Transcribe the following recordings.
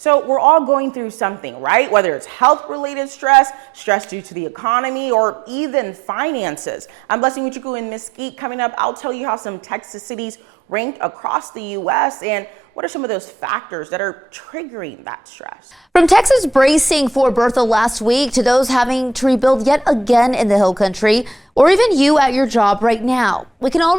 So we're all going through something, right? Whether it's health-related stress, stress due to the economy, or even finances. I'm Blessing Uchuku in Mesquite. Coming up, I'll tell you how some Texas cities rank across the U.S. and what are some of those factors that are triggering that stress. From Texas bracing for Bertha last week to those having to rebuild yet again in the Hill Country, or even you at your job right now, we can all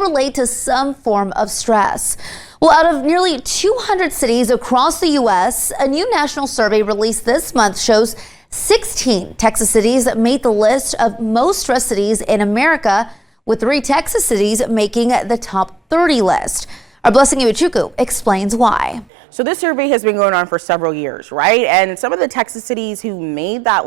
relate to some form of stress. Well, out of nearly 200 cities across the U.S., a new national survey released this month shows 16 Texas cities made the list of most stressed cities in America, with 3 Texas cities making the top 30 list. Our Blessing Uchuku explains why. So this survey has been going on for several years, right? And some of the Texas cities who made that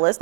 list,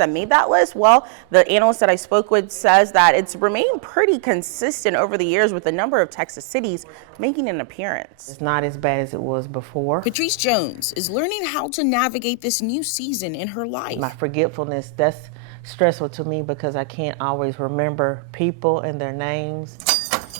well, the analyst that I spoke with says that it's remained pretty consistent over the years with the number of Texas cities making an appearance. It's not as bad as it was before. Patrice Jones is learning how to navigate this new season in her life. My forgetfulness, that's stressful to me because I can't always remember people and their names.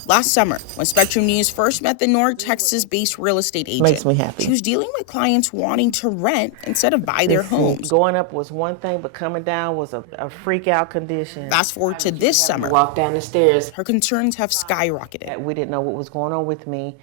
Last summer, when Spectrum News first met the North Texas-based real estate agent, makes me happy. She was dealing with clients wanting to rent instead of buy their homes. Going up was one thing, but coming down was a freak-out condition. Fast forward to this summer, walk down the stairs. Her concerns have skyrocketed. We didn't know what was going on with me,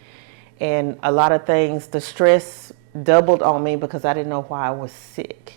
and a lot of things, the stress doubled on me because I didn't know why I was sick.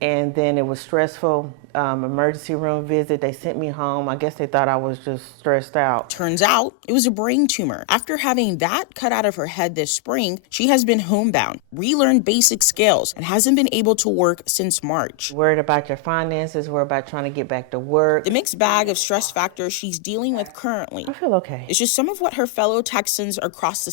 And then it was stressful, emergency room visit. They sent me home. I guess they thought I was just stressed out. Turns out it was a brain tumor. After having that cut out of her head this spring, she has been homebound, relearned basic skills, and hasn't been able to work since March. Worried about your finances, worried about trying to get back to work. The mixed bag of stress factors she's dealing with currently. I feel okay. It's just some of what her fellow Texans across the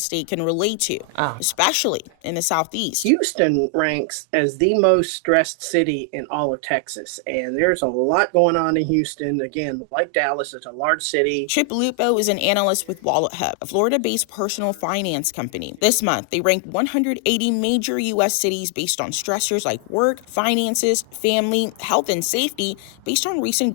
state can relate to, especially in the Southeast. Houston ranks as the most stressed city in all of Texas, and there's a lot going on in Houston. Again, like Dallas, it's a large city. Chip Lupo is an analyst with Wallet Hub, a Florida-based personal finance company. This month, they ranked 180 major U.S. cities based on stressors like work, finances, family, health, and safety based on recent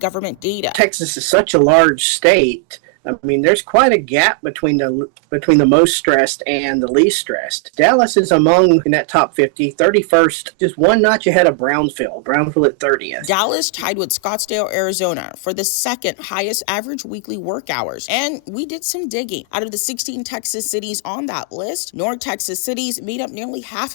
government data. Texas is such a large state. I mean, there's quite a gap between the most stressed and the least stressed. Dallas is among in that top 50, 31st, just one notch ahead of Brownsville at 30th. Dallas tied with Scottsdale, Arizona for the second highest average weekly work hours. And we did some digging. Out of the 16 Texas cities on that list, North Texas cities made up nearly half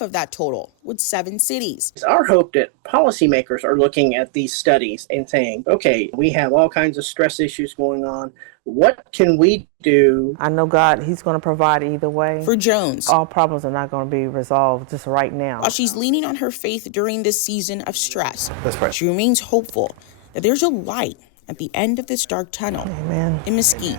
of that total, with 7 cities. It's our hope that policymakers are looking at these studies and saying, okay, we have all kinds of stress issues going on. What can we do? I know God, He's going to provide either way. For Jones, all problems are not going to be resolved just right now. While she's leaning on her faith during this season of stress, that's right, she remains hopeful that there's a light at the end of this dark tunnel. Amen. In Mesquite,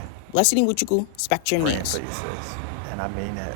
Blessing Uchuku, Spectrum News. And I mean that.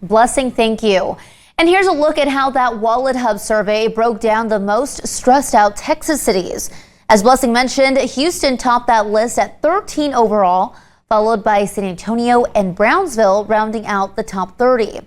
Blessing, thank you. And here's a look at how that Wallet Hub survey broke down the most stressed out Texas cities. As Blessing mentioned, Houston topped that list at 13 overall, followed by San Antonio and Brownsville rounding out the top 30.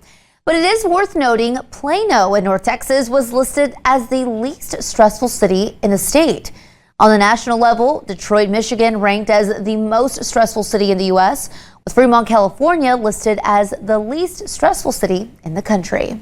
But it is worth noting Plano in North Texas was listed as the least stressful city in the state. On the national level, Detroit, Michigan ranked as the most stressful city in the U.S., with Fremont, California listed as the least stressful city in the country.